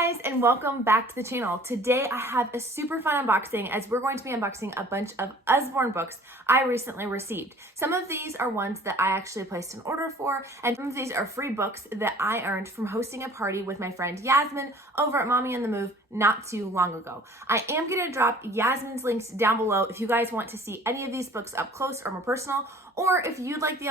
Hi guys, and welcome back to the channel. Today I have a super fun unboxing as we're going to be unboxing a bunch of Usborne books I recently received. Some of these are ones that I actually placed an order for, and some of these are free books that I earned from hosting a party with my friend Yasmin over at Mommy on the Move not too long ago. I am going to drop Yasmin's links down below if you guys want to see any of these books up close or more personal, or if you'd like the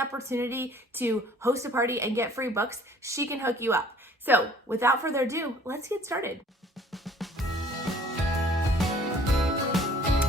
opportunity to host a party and get free books, she can hook you up. So without further ado, let's get started.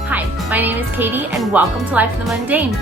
Hi, my name is Katie and welcome to Life in the Mundane.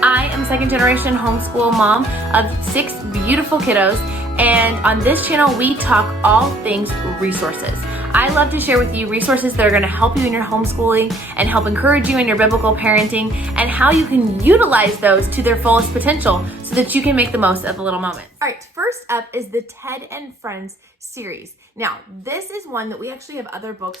I am a second generation homeschool mom of 6 beautiful kiddos, and on this channel we talk all things resources. I love to share with you resources that are going to help you in your homeschooling and help encourage you in your biblical parenting, and how you can utilize those to their fullest potential so that you can make the most of the little moments. All right, first up is the Ted and Friends series. Now, this is one that we actually have other books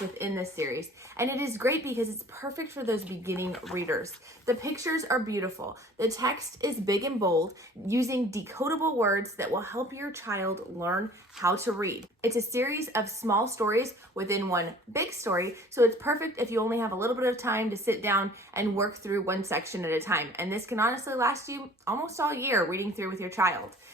within this series, and it is great because it's perfect for those beginning readers. The pictures are beautiful. The text is big and bold, using decodable words that will help your child learn how to read. It's a series of small stories within one big story, so it's perfect if you only have a little bit of time to sit down and work through one section at a time. And this can honestly last you almost all year reading through with your child.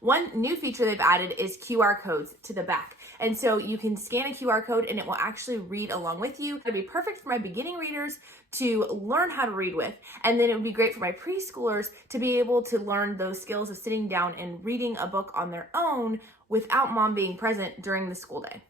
One new feature they've added is QR codes to the back. And so you can scan a QR code and it will actually read along with you. It'd be perfect for my beginning readers to learn how to read with. And then it would be great for my preschoolers to be able to learn those skills of sitting down and reading a book on their own without mom being present during the school day.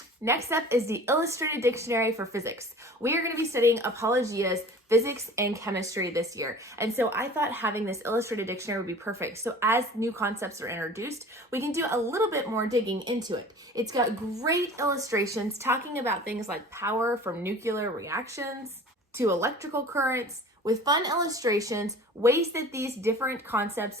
Next up is the Illustrated Dictionary for Physics. We are going to be studying Apologia's physics and chemistry this year. And so I thought having this illustrated dictionary would be perfect. So as new concepts are introduced, we can do a little bit more digging into it. It's got great illustrations talking about things like power from nuclear reactions to electrical currents, with fun illustrations, ways that these different concepts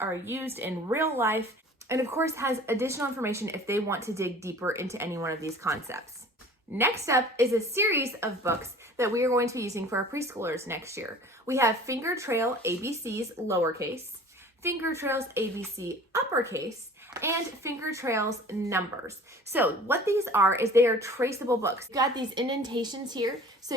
are used in real life, and of course has additional information if they want to dig deeper into any one of these concepts. Next up is a series of books that we are going to be using for our preschoolers next year. We have Finger Trail ABCs lowercase, Finger Trails ABC uppercase, and Finger Trails numbers. So what these are is they are traceable books. You've got these indentations here so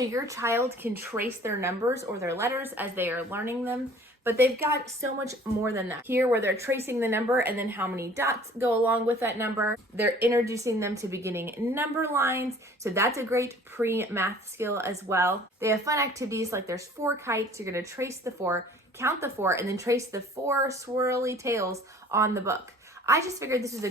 your child can trace their numbers or their letters as they are learning them. But they've got so much more than that. Here where they're tracing the number and then how many dots go along with that number. They're introducing them to beginning number lines. So that's a great pre-math skill as well. They have fun activities like there's 4 kites. You're gonna trace the 4, count the 4, and then trace the 4 swirly tails on the book. I just figured this is a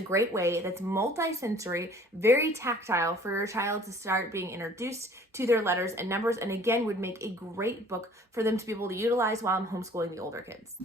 great way that's multi-sensory, very tactile for your child to start being introduced to their letters and numbers, and again would make a great book for them to be able to utilize while I'm homeschooling the older kids.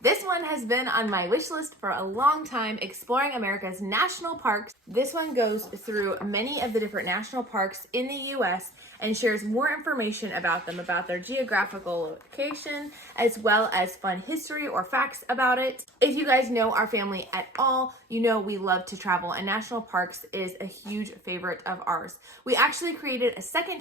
This one has been on my wish list for a long time, Exploring America's National Parks. This one goes through many of the different national parks in the US and shares more information about them, about their geographical location, as well as fun history or facts about it. If you guys know our family at all, you know we love to travel, and national parks is a huge favorite of ours. We actually created a second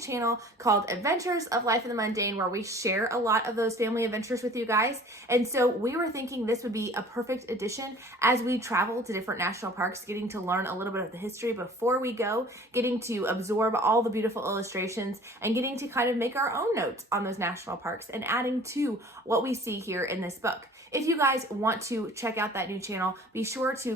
channel called Adventures of Life in the Mundane, where we share a lot of those family adventures with you guys. And so we were thinking this would be a perfect addition as we travel to different national parks, getting to learn a little bit of the history before we go, getting to absorb all the beautiful illustrations, and getting to kind of make our own notes on those national parks and adding to what we see here in this book. If you guys want to check out that new channel, be sure to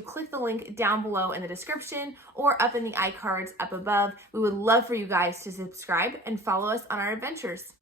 click the link down below in the description or up in the iCards up above. We would love for you guys to subscribe and follow us on our adventures.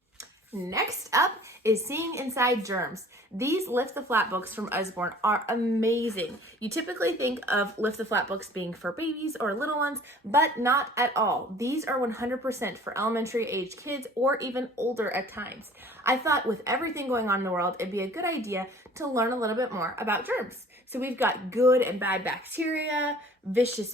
Next up is Seeing Inside Germs. These Lift the Flat books from Usborne are amazing. You typically think of Lift the Flat books being for babies or little ones, but not at all. These are 100% for elementary age kids or even older at times. I thought with everything going on in the world, it'd be a good idea to learn a little bit more about germs. So we've got good and bad bacteria, vicious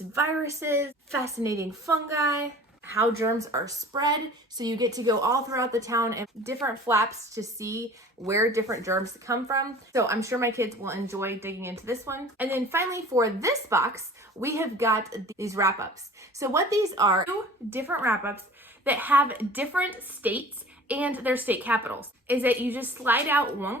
viruses, fascinating fungi, how germs are spread. So you get to go all throughout the town and different flaps to see where different germs come from. So I'm sure my kids will enjoy digging into this one. And then finally for this box, we have got these wrap-ups. So what these are, 2 different wrap-ups that have different states and their state capitals, is that you just slide out one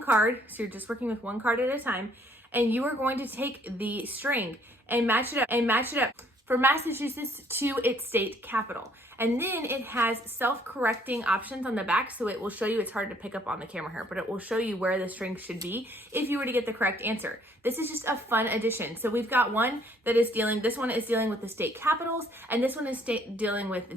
card. So you're just working with one card at a time, and you are going to take the string and match it up from Massachusetts to its state capital. And then it has self-correcting options on the back, so it will show you, it's hard to pick up on the camera here, but it will show you where the string should be if you were to get the correct answer. This is just a fun addition. So we've got one that is this one is dealing with the state capitals, and this one is dealing with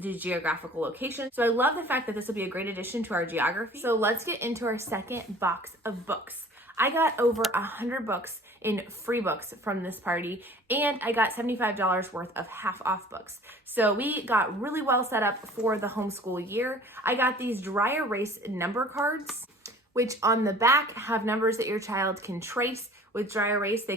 the geographical location. So I love the fact that this will be a great addition to our geography. So let's get into our second box of books. I got over 100 books in free books from this party, and I got $75 worth of half off books. So we got really well set up for the homeschool year. I got these dry erase number cards, which on the back have numbers that your child can trace. With dry erase, they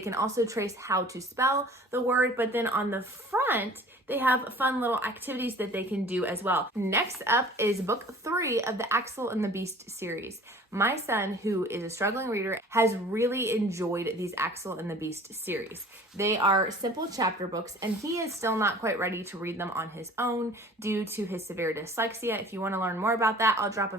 can also trace how to spell the word, but then on the front, they have fun little activities that they can do as well. Next up is book 3 of the Axel and the Beast series. My son, who is a struggling reader, has really enjoyed these Axel and the Beast series. They are simple chapter books, and he is still not quite ready to read them on his own due to his severe dyslexia. If you want to learn more about that, I'll drop a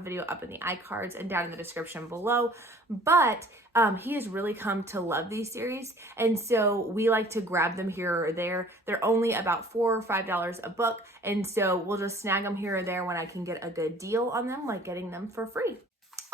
video up in the iCards and down in the description below. But he has really come to love these series, and so we like to grab them here or there. They're only about $4 or $5 a book, and so we'll just snag them here or there when I can get a good deal on them, like getting them for free.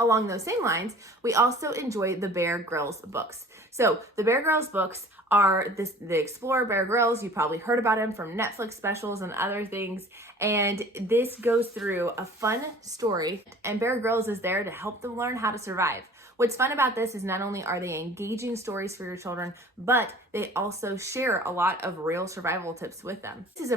Along those same lines, we also enjoy the Bear Grylls books. So the Bear Grylls books are the explorer Bear Grylls. You probably heard about him from Netflix specials and other things. And this goes through a fun story, and Bear Grylls is there to help them learn how to survive. What's fun about this is not only are they engaging stories for your children, but they also share a lot of real survival tips with them. This is a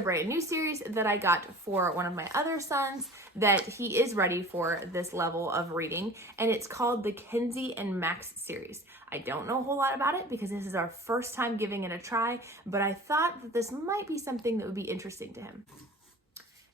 brand new series that I got for one of my other sons that he is ready for this level of reading, and it's called the Kenzie and Max series. I don't know a whole lot about it because this is our first time giving it a try, but I thought that this might be something that would be interesting to him.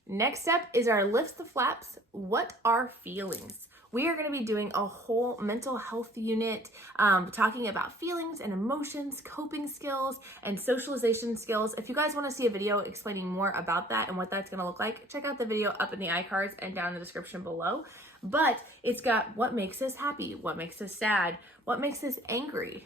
Next up is our Lift the Flaps, What Are Feelings? We are going to be doing a whole mental health unit, talking about feelings and emotions, coping skills, and socialization skills. If you guys want to see a video explaining more about that and what that's going to look like, check out the video up in the iCards and down in the description below. But it's got what makes us happy, what makes us sad, what makes us angry,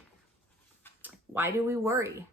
why do we worry,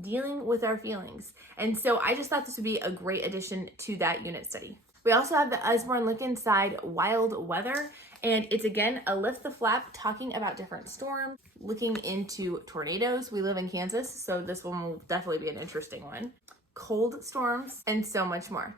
dealing with our feelings. And so I just thought this would be a great addition to that unit study. We also have the Usborne Look Inside Wild Weather, and it's again a Lift the Flap talking about different storms, looking into tornadoes. We live in Kansas, so this one will definitely be an interesting one. Cold storms, and so much more.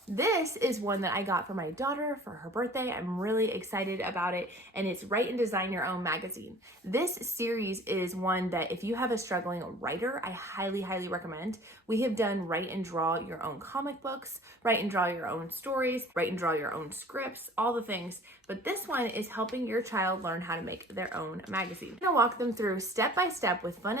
This is one that I got for my daughter for her birthday. I'm really excited about it, and it's Write and Design Your Own magazine. This series is one that if you have a struggling writer, I highly, highly recommend. We have done write and draw your own comic books, write and draw your own stories, write and draw your own scripts, all the things. But this one is helping your child learn how to make their own magazine. I'm gonna walk them through step by step with fun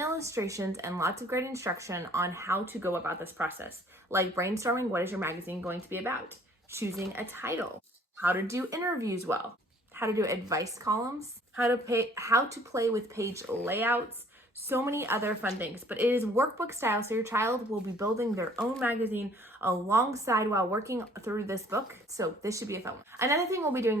illustrations and lots of great instruction on how to go about this process. Like brainstorming, what is your magazine going to be about? Choosing a title, how to do interviews well, how to do advice columns, how to play with page layouts, so many other fun things. But it is workbook style, so your child will be building their own magazine alongside while working through this book. So this should be a fun one. Another thing we'll be doing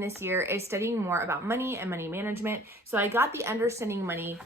this year is studying more about money and money management. So I got the Understanding Money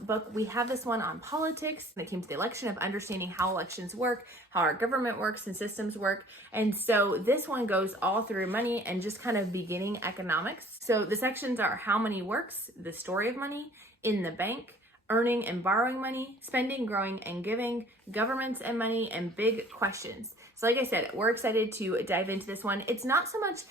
book. We have this one on politics when it came to the election, of understanding how elections work, how our government works and systems work. And so this one goes all through money and just kind of beginning economics. So the sections are how money works, the story of money, in the bank, earning and borrowing money, spending, growing, and giving, governments and money, and big questions. So like I said, we're excited to dive into this one. It's not so much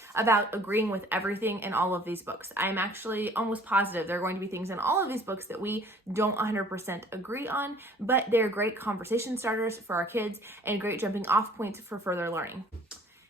about agreeing with everything in all of these books. I'm actually almost positive there are going to be things in all of these books that we don't 100% agree on, but they're great conversation starters for our kids and great jumping off points for further learning.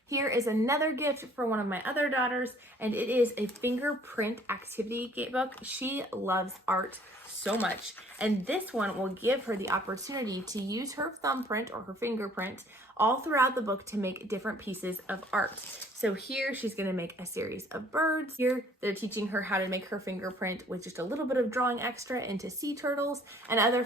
Here is another gift for one of my other daughters, and it is a Fingerprint activity gatebook. She loves art so much, and this one will give her the opportunity to use her thumbprint or her fingerprint all throughout the book to make different pieces of art. So here she's going to make a series of birds. Here they're teaching her how to make her fingerprint with just a little bit of drawing extra into sea turtles and other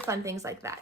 fun things like that.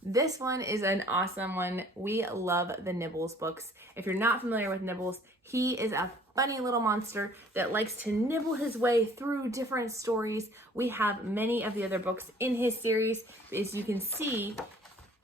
This one is an awesome one. We love the Nibbles books. If you're not familiar with Nibbles, he is a funny little monster that likes to nibble his way through different stories. We have many of the other books in his series. As you can see,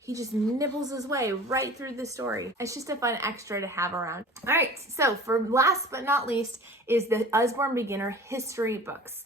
he just nibbles his way right through the story. It's just a fun extra to have around. All right, so for last but not least is the Usborne Beginner History books.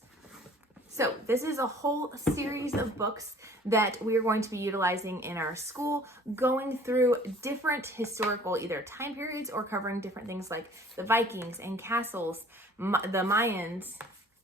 So this is a whole series of books that we are going to be utilizing in our school, going through different historical either time periods or covering different things like the Vikings and castles, the Mayans,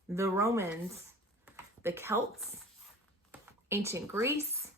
the Romans, the Celts, ancient Greece,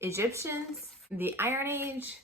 Egyptians, the Iron Age,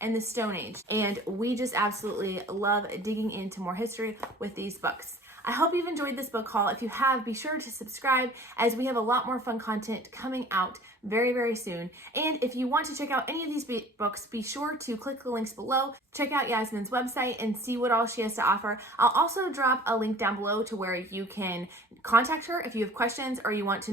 and the Stone Age. And we just absolutely love digging into more history with these books. I hope you've enjoyed this book haul. If you have, be sure to subscribe as we have a lot more fun content coming out very, very soon. And if you want to check out any of these books, be sure to click the links below, check out Yasmin's website and see what all she has to offer. I'll also drop a link down below to where you can contact her if you have questions or you want to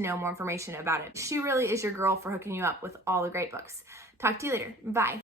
know more information about it. She really is your girl for hooking you up with all the great books. Talk to you later. Bye.